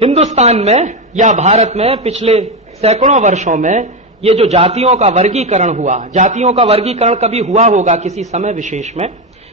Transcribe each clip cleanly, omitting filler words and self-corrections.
हिंदुस्तान में या भारत में पिछले सैकड़ों वर्षों में ये जो जातियों का वर्गीकरण हुआ, जातियों का वर्गीकरण कभी हुआ होगा किसी समय विशेष में,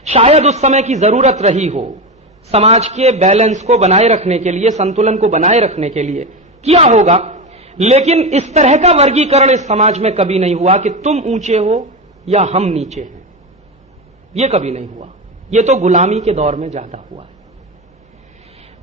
शायद उस समय की जरूरत रही हो, समाज के बैलेंस को बनाए रखने के लिए, संतुलन को बनाए रखने के लिए किया होगा। लेकिन इस तरह का वर्गीकरण इस समाज में कभी नहीं हुआ कि तुम ऊंचे हो या हम नीचे हैं, यह कभी नहीं हुआ। यह तो गुलामी के दौर में ज्यादा हुआ है।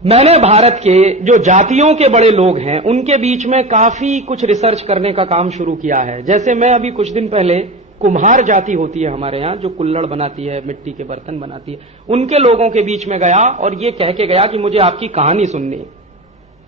मैंने भारत के जो जातियों के बड़े लोग हैं उनके बीच में काफी कुछ रिसर्च करने का काम शुरू किया है। जैसे मैं अभी कुछ दिन पहले कुम्हार जाति होती है हमारे यहां, जो कुल्हड़ बनाती है, मिट्टी के बर्तन बनाती है, उनके लोगों के बीच में गया और ये कह के गया कि मुझे आपकी कहानी सुननी है,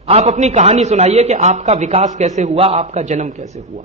आप अपनी कहानी सुनाइए कि आपका विकास कैसे हुआ, आपका जन्म कैसे हुआ।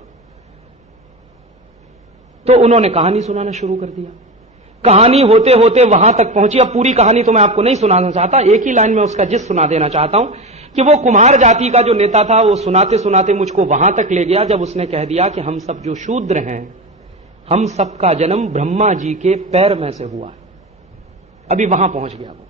तो उन्होंने कहानी सुनाना शुरू कर दिया। कहानी होते होते वहां तक पहुंची। अब पूरी कहानी तो मैं आपको नहीं सुनाना चाहता, एक ही लाइन में उसका जिस सुना देना चाहता हूं कि वो कुम्हार जाति का जो नेता था वो सुनाते सुनाते मुझको वहां तक ले गया जब उसने कह दिया कि हम सब जो शूद्र हैं, हम सबका जन्म ब्रह्मा जी के पैर में से हुआ है। अभी वहां पहुंच गया वो।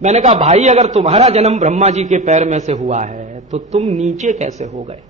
मैंने कहा भाई, अगर तुम्हारा जन्म ब्रह्मा जी के पैर में से हुआ है तो तुम नीचे कैसे हो गए?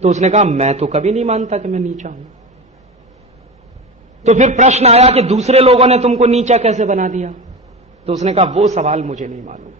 तो उसने कहा मैं तो कभी नहीं मानता कि मैं नीचा हूं। तो फिर प्रश्न आया कि दूसरे लोगों ने तुमको नीचा कैसे बना दिया? तो उसने कहा वो सवाल मुझे नहीं मालूम,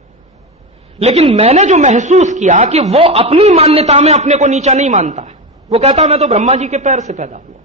लेकिन मैंने जो महसूस किया कि वो अपनी मान्यता में अपने को नीचा नहीं मानता है। वो कहता मैं तो ब्रह्मा जी के पैर से पैदा हुआ।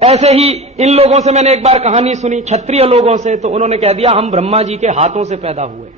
ऐसे ही इन लोगों से मैंने एक बार कहानी सुनी, क्षत्रिय लोगों से, तो उन्होंने कह दिया हम ब्रह्मा जी के हाथों से पैदा हुए।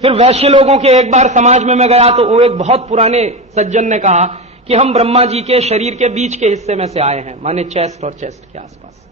फिर वैश्य लोगों के एक बार समाज में मैं गया तो वो एक बहुत पुराने सज्जन ने कहा कि हम ब्रह्मा जी के शरीर के बीच के हिस्से में से आए हैं, माने चेस्ट और चेस्ट के आसपास।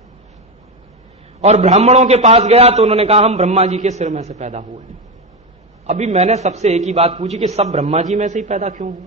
और ब्राह्मणों के पास गया तो उन्होंने कहा हम ब्रह्मा जी के सिर में से पैदा हुए हैं। अभी मैंने सबसे एक ही बात पूछी कि सब ब्रह्मा जी में से ही पैदा क्यों हुए?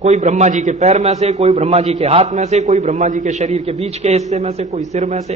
कोई ब्रह्मा जी के पैर में से, कोई ब्रह्मा जी के हाथ में से, कोई ब्रह्मा जी के शरीर के बीच के हिस्से में से, कोई सिर में से।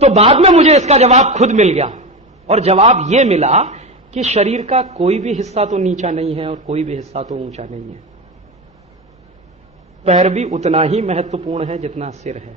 तो बाद में मुझे इसका जवाब खुद मिल गया, और जवाब यह मिला कि शरीर का कोई भी हिस्सा तो नीचा नहीं है और कोई भी हिस्सा तो ऊंचा नहीं है। पैर भी उतना ही महत्वपूर्ण है जितना सिर है,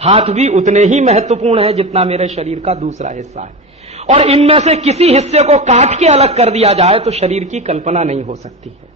हाथ भी उतने ही महत्वपूर्ण है जितना मेरे शरीर का दूसरा हिस्सा है। और इनमें से किसी हिस्से को काट के अलग कर दिया जाए तो शरीर की कल्पना नहीं हो सकती है।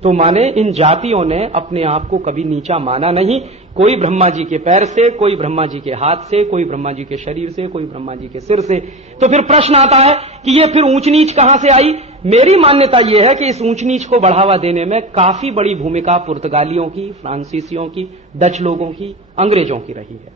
तो माने इन जातियों ने अपने आप को कभी नीचा माना नहीं। कोई ब्रह्मा जी के पैर से, कोई ब्रह्मा जी के हाथ से, कोई ब्रह्मा जी के शरीर से, कोई ब्रह्मा जी के सिर से। तो फिर प्रश्न आता है कि ये फिर ऊंच नीच कहां से आई? मेरी मान्यता यह है कि इस ऊंच नीच को बढ़ावा देने में काफी बड़ी भूमिका पुर्तगालियों की, फ्रांसीसियों की, डच लोगों की, अंग्रेजों की रही है।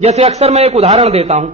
जैसे अक्सर मैं एक उदाहरण देता हूं,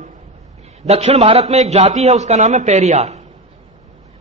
दक्षिण भारत में एक जाति है, उसका नाम है पेरियार।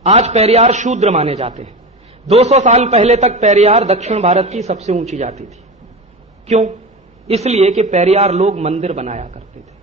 आज पेरियार शूद्र माने जाते हैं। 200 साल पहले तक पेरियार दक्षिण भारत की सबसे ऊंची जाति थी। क्यों? इसलिए कि पेरियार लोग मंदिर बनाया करते थे।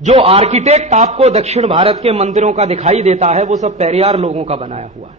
जो आर्किटेक्ट आपको दक्षिण भारत के मंदिरों का दिखाई देता है वो सब पेरियार लोगों का बनाया हुआ है।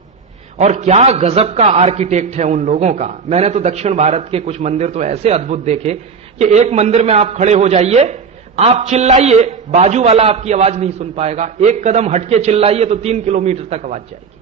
और क्या गजब का आर्किटेक्ट है उन लोगों का। मैंने तो दक्षिण भारत के कुछ मंदिर तो ऐसे अद्भुत देखे कि एक मंदिर में आप खड़े हो जाइए, आप चिल्लाइए, बाजू वाला आपकी आवाज नहीं सुन पाएगा। एक कदम हटके चिल्लाइए तो 3 किलोमीटर तक आवाज जाएगी।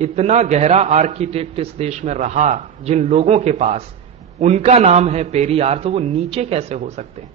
इतना गहरा आर्किटेक्ट इस देश में रहा जिन लोगों के पास, उनका नाम है पेरियार, तो वो नीचे कैसे हो सकते हैं?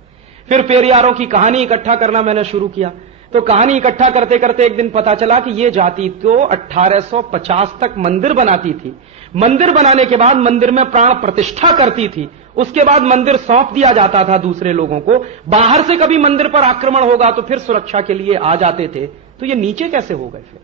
फिर पेरियारों की कहानी इकट्ठा करना मैंने शुरू किया। तो कहानी इकट्ठा करते करते एक दिन पता चला कि ये जाति तो 1850 तक मंदिर बनाती थी। मंदिर बनाने के बाद मंदिर में प्राण प्रतिष्ठा करती थी। उसके बाद मंदिर सौंप दिया जाता था दूसरे लोगों को। बाहर से कभी मंदिर पर आक्रमण होगा तो फिर सुरक्षा के लिए आ जाते थे। तो ये नीचे कैसे हो गए फिर?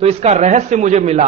तो इसका रहस्य मुझे मिला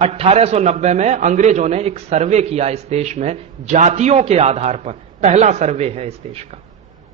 1890 में अंग्रेजों ने एक सर्वे किया इस देश में जातियों के आधार पर। पहला सर्वे है इस देश का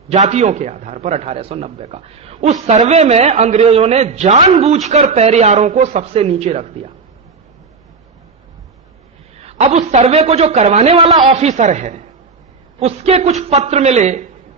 जातियों के आधार पर, 1890 का। उस सर्वे में अंग्रेजों ने जानबूझकर पेरियारों को सबसे नीचे रख दिया। अब उस सर्वे को जो करवाने वाला ऑफिसर है उसके कुछ पत्र मिले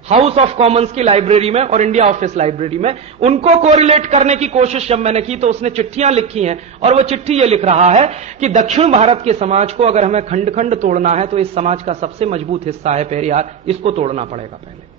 हाउस ऑफ कॉमन्स की लाइब्रेरी में और इंडिया ऑफिस लाइब्रेरी में। उनको कोरिलेट करने की कोशिश जब मैंने की तो उसने चिट्ठियां लिखी हैं और वो चिट्ठी ये लिख रहा है कि दक्षिण भारत के समाज को अगर हमें खंड खंड तोड़ना है तो इस समाज का सबसे मजबूत हिस्सा है पेरियार, इसको तोड़ना पड़ेगा पहले।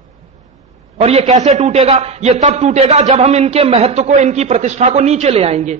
और ये कैसे टूटेगा? ये तब टूटेगा जब हम इनके महत्व को, इनकी प्रतिष्ठा को नीचे ले आएंगे।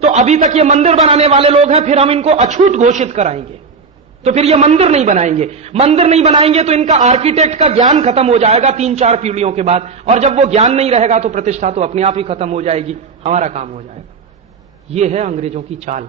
तो अभी तक ये मंदिर बनाने वाले लोग हैं, फिर हम इनको अछूत घोषित कराएंगे। तो फिर ये मंदिर नहीं बनाएंगे। मंदिर नहीं बनाएंगे तो इनका आर्किटेक्ट का ज्ञान खत्म हो जाएगा 3-4 पीढ़ियों के बाद, और जब वो ज्ञान नहीं रहेगा तो प्रतिष्ठा तो अपने आप ही खत्म हो जाएगी, हमारा काम हो जाएगा। ये है अंग्रेजों की चाल।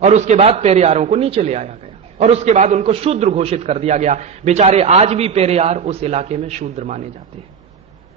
और उसके बाद पेरियारों को नीचे ले आया गया और उसके बाद उनको शूद्र घोषित कर दिया गया। बेचारे आज भी पेरियार उस इलाके में शूद्र माने जाते हैं।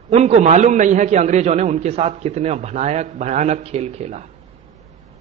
उनको मालूम नहीं है कि अंग्रेजों ने उनके साथ कितने भयानक खेल खेला।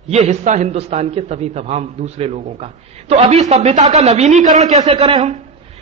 यह हिस्सा हिंदुस्तान के तभी तमाम दूसरे लोगों का। तो अभी सभ्यता का नवीनीकरण कैसे करें हम?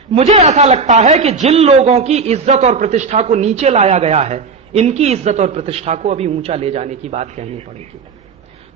मुझे ऐसा लगता है कि जिन लोगों की इज्जत और प्रतिष्ठा को नीचे लाया गया है, इनकी इज्जत और प्रतिष्ठा को अभी ऊंचा ले जाने की बात कहनी पड़ेगी।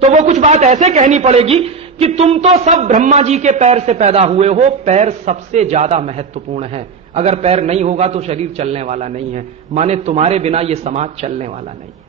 तो वो कुछ बात ऐसे कहनी पड़ेगी कि तुम तो सब ब्रह्मा जी के पैर से पैदा हुए हो, पैर सबसे ज्यादा महत्वपूर्ण है। अगर पैर नहीं होगा तो शरीर चलने वाला नहीं है, माने तुम्हारे बिना यह समाज चलने वाला नहीं है।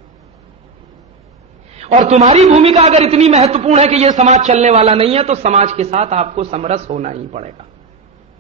और तुम्हारी भूमिका अगर इतनी महत्वपूर्ण है कि यह समाज चलने वाला नहीं है, तो समाज के साथ आपको समरस होना ही पड़ेगा,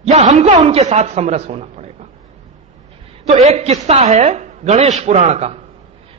या हमको उनके साथ समरस होना पड़ेगा। तो एक किस्सा है गणेश पुराण का।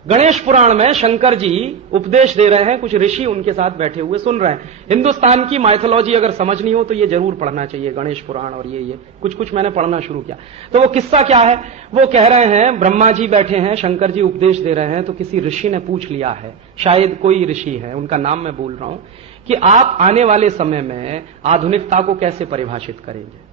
गणेश पुराण में शंकर जी उपदेश दे रहे हैं, कुछ ऋषि उनके साथ बैठे हुए सुन रहे हैं। हिंदुस्तान की माइथोलॉजी अगर समझनी हो तो ये जरूर पढ़ना चाहिए, गणेश पुराण। और ये कुछ मैंने पढ़ना शुरू किया। तो वो किस्सा क्या है? वो कह रहे हैं ब्रह्मा जी बैठे हैं, शंकर जी उपदेश दे रहे हैं, तो किसी ऋषि ने पूछ लिया है, शायद कोई ऋषि है, उनका नाम मैं बोल रहा हूं, कि आप आने वाले समय में आधुनिकता को कैसे परिभाषित करेंगे।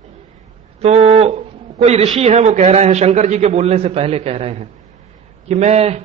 तो कोई ऋषि है, वो कह रहे हैं, शंकर जी के बोलने से पहले कह रहे हैं कि मैं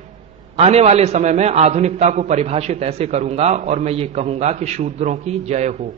आने वाले समय में आधुनिकता को परिभाषित ऐसे करूंगा और मैं ये कहूंगा कि शूद्रों की जय हो।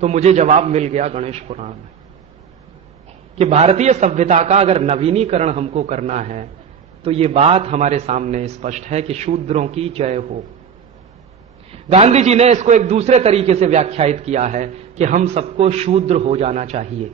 तो मुझे जवाब मिल गया गणेश पुराण में कि भारतीय सभ्यता का अगर नवीनीकरण हमको करना है तो ये बात हमारे सामने स्पष्ट है कि शूद्रों की जय हो। गांधी जी ने इसको एक दूसरे तरीके से व्याख्यायित किया है कि हम सबको शूद्र हो जाना चाहिए।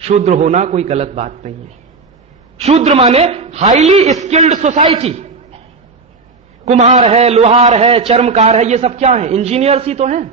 शूद्र होना कोई गलत बात नहीं है। शूद्र माने हाईली स्किल्ड सोसाइटी। कुम्हार है, लोहार है, चर्मकार है, ये सब क्या है? इंजीनियर्स ही तो हैं।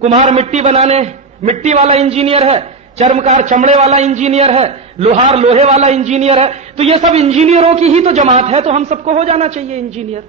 कुम्हार मिट्टी बनाने, मिट्टी वाला इंजीनियर है, चर्मकार चमड़े वाला इंजीनियर है, लोहार लोहे वाला इंजीनियर है। तो ये सब इंजीनियरों की ही तो जमात है, तो हम सबको हो जाना चाहिए इंजीनियर।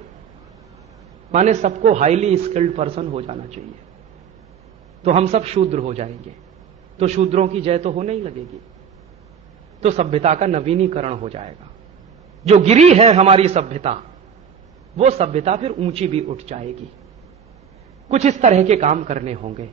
माने सबको हाईली स्किल्ड पर्सन हो जाना चाहिए, तो हम सब शूद्र हो जाएंगे। तो शूद्रों की जय तो होने ही लगेगी, तो सभ्यता का नवीनीकरण हो जाएगा। जो गिरी है हमारी सभ्यता, वो सभ्यता फिर ऊंची भी उठ जाएगी। कुछ इस तरह के काम करने होंगे।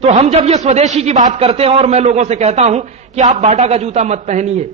तो हम जब ये स्वदेशी की बात करते हैं और मैं लोगों से कहता हूं कि आप बाटा का जूता मत पहनिए,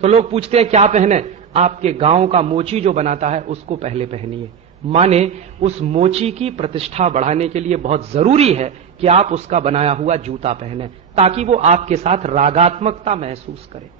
तो लोग पूछते हैं क्या पहने? आपके गांव का मोची जो बनाता है उसको पहले पहनिए। माने उस मोची की प्रतिष्ठा बढ़ाने के लिए बहुत जरूरी है कि आप उसका बनाया हुआ जूता पहने, ताकि वो आपके साथ रागात्मकता महसूस करे।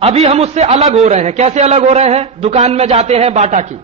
अभी हम उससे अलग हो रहे हैं। कैसे अलग हो रहे हैं? दुकान में जाते हैं बाटा की,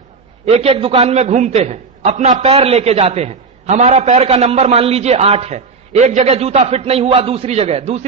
एक एक दुकान में घूमते हैं, अपना पैर लेके जाते हैं। हमारा पैर का नंबर मान लीजिए 8 है। एक जगह जूता फिट नहीं हुआ, दूसरी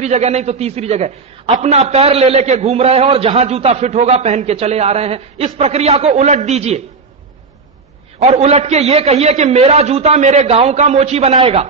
जगह नहीं तो तीसरी जगह अपना पैर ले लेके घूम रहे हैं और जहां जूता फिट होगा पहन के चले आ रहे हैं। इस प्रक्रिया को उलट दीजिए और उलट के ये कहिए कि मेरा जूता मेरे गांव का मोची बनाएगा।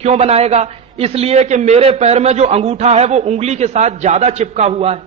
क्यों बनाएगा? इसलिए कि मेरे पैर में जो अंगूठा है वो उंगली के साथ ज्यादा चिपका हुआ है।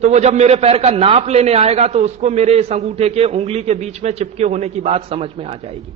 तो वो जब मेरे पैर का नाप लेने आएगा तो उसको मेरे इस अंगूठे के उंगली के बीच में चिपके होने की बात समझ में आ जाएगी।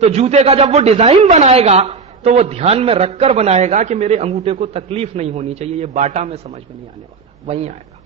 तो जूते का जब वो डिजाइन बनाएगा तो वो ध्यान में रखकर बनाएगा कि मेरे अंगूठे को तकलीफ नहीं होनी चाहिए। ये बाटा में समझ में नहीं आने वाला, वहीं आएगा।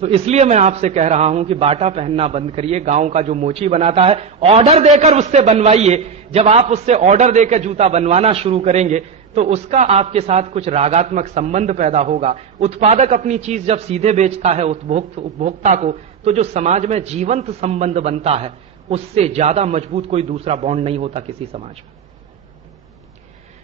तो इसलिए मैं आपसे कह रहा हूं कि बाटा पहनना बंद करिए। गांव का जो मोची बनाता है ऑर्डर देकर उससे बनवाइए। जब आप उससे ऑर्डर देकर जूता बनवाना शुरू करेंगे तो उसका आपके साथ कुछ रागात्मक संबंध पैदा होगा। उत्पादक अपनी चीज जब सीधे बेचता है उपभोक्ता को, तो जो समाज में जीवंत संबंध बनता है उससे ज्यादा मजबूत कोई दूसरा बॉन्ड नहीं होता किसी समाज में।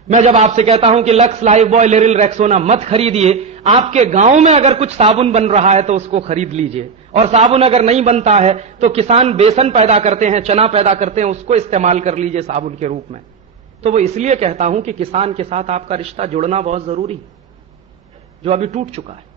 मैं जब आपसे कहता हूं कि lux, life boy, Liril, Rexona मत खरीदिए, आपके गांव में अगर कुछ साबुन बन रहा है तो उसको खरीद लीजिए। और साबुन अगर नहीं बनता है तो किसान बेसन पैदा करते हैं, चना पैदा करते हैं, उसको इस्तेमाल कर लीजिए साबुन के रूप में। तो वो इसलिए कहता हूं कि किसान के साथ आपका रिश्ता जुड़ना बहुत जरूरी, जो अभी टूट चुका है।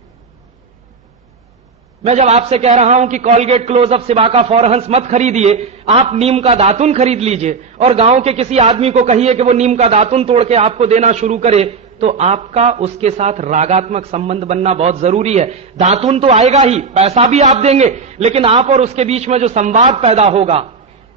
मैं जब आपसे कह रहा हूं कि कॉलगेट, क्लोजअप, सिबाका, फॉरहंस मत खरीदिए, आप नीम का दातुन खरीद लीजिए और गांव के किसी आदमी को कहिए कि वो नीम का दातुन तोड़ के आपको देना शुरू करे, तो आपका उसके साथ रागात्मक संबंध बनना बहुत जरूरी है। दातुन तो आएगा ही, पैसा भी आप देंगे, लेकिन आप और उसके बीच में जो संवाद पैदा होगा,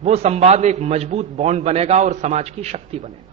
वो संवाद एक मजबूत बॉन्ड बनेगा और समाज की शक्ति बनेगा।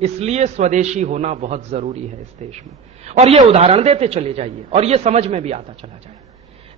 इसलिए स्वदेशी होना बहुत जरूरी है इस देश में, और ये उदाहरण देते चले जाइए और ये समझ में भी आता चला जाए।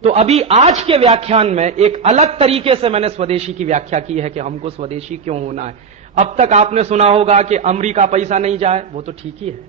तो अभी आज के व्याख्यान में एक अलग तरीके से मैंने स्वदेशी की व्याख्या की है कि हमको स्वदेशी क्यों होना है। अब तक आपने सुना होगा कि अमेरिका पैसा नहीं जाए, वो तो ठीक ही है,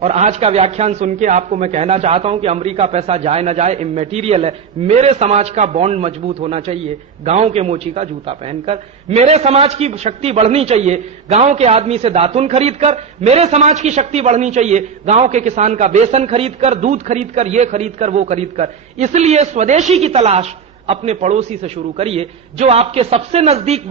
और आज का व्याख्यान सुन के आपको मैं कहना चाहता हूं कि अमेरिका पैसा जाए ना जाए इमैटीरियल है। मेरे समाज का बॉन्ड मजबूत होना चाहिए, गांव के मोची का जूता पहनकर। मेरे समाज की शक्ति बढ़नी चाहिए, गांव के आदमी से दातुन खरीदकर। मेरे समाज की शक्ति बढ़नी चाहिए, गांव के किसान का बेसन खरीदकर, दूध खरीदकर, ये खरीदकर, वो खरीदकर। इसलिए स्वदेशी की तलाश अपने पड़ोसी से शुरू करिए। जो आपके सबसे नजदीक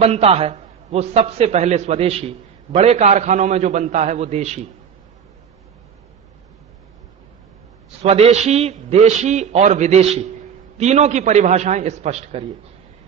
बनता है वो सबसे पहले स्वदेशी। बड़े कारखानों में जो बनता है वो देशी। स्वदेशी, देशी और विदेशी तीनों की परिभाषाएं स्पष्ट करिए।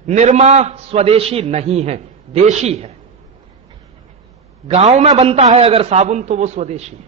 निरमा स्वदेशी नहीं है, देशी है। गांव में बनता है अगर साबुन तो वो स्वदेशी है।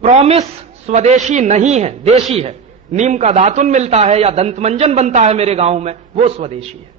प्रॉमिस स्वदेशी नहीं है, देशी है। नीम का दातुन मिलता है या दंतमंजन बनता है मेरे गांव में, वो स्वदेशी है।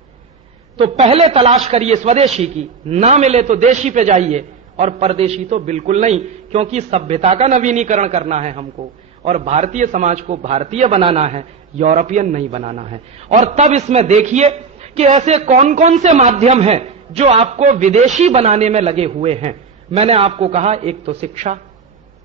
तो पहले तलाश करिए स्वदेशी की, ना मिले तो देशी पे जाइए, और परदेशी तो बिल्कुल नहीं, क्योंकि सभ्यता का नवीनीकरण करना है हमको, और भारतीय समाज को भारतीय बनाना है, यूरोपियन नहीं बनाना है। और तब इसमें देखिए कि ऐसे कौन कौन से माध्यम हैं जो आपको विदेशी बनाने में लगे हुए हैं। मैंने आपको कहा, एक तो शिक्षा,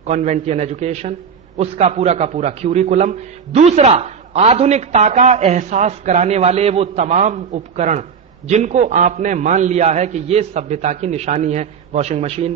कॉन्वेंटियन एजुकेशन, उसका पूरा का पूरा क्यूरिकुलम। दूसरा, आधुनिकता का एहसास कराने वाले वो तमाम उपकरण जिनको आपने मान लिया है कि ये सभ्यता की निशानी है, वॉशिंग मशीन,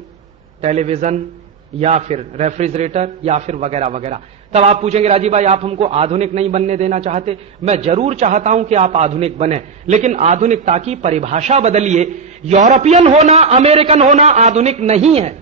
टेलीविजन, या फिर रेफ्रिजरेटर, या फिर वगैरह वगैरह। तब आप पूछेंगे, राजीव भाई आप हमको आधुनिक नहीं बनने देना चाहते? मैं जरूर चाहता हूं कि आप आधुनिक बने, लेकिन आधुनिकता की परिभाषा बदलिए। यूरोपियन होना, अमेरिकन होना आधुनिक नहीं है।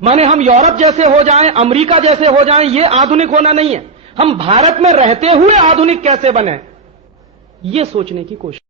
माने हम यूरोप जैसे हो जाएं, अमेरिका जैसे हो जाएं, ये आधुनिक होना नहीं है। हम भारत में रहते हुए आधुनिक कैसे बने, ये सोचने की कोशिश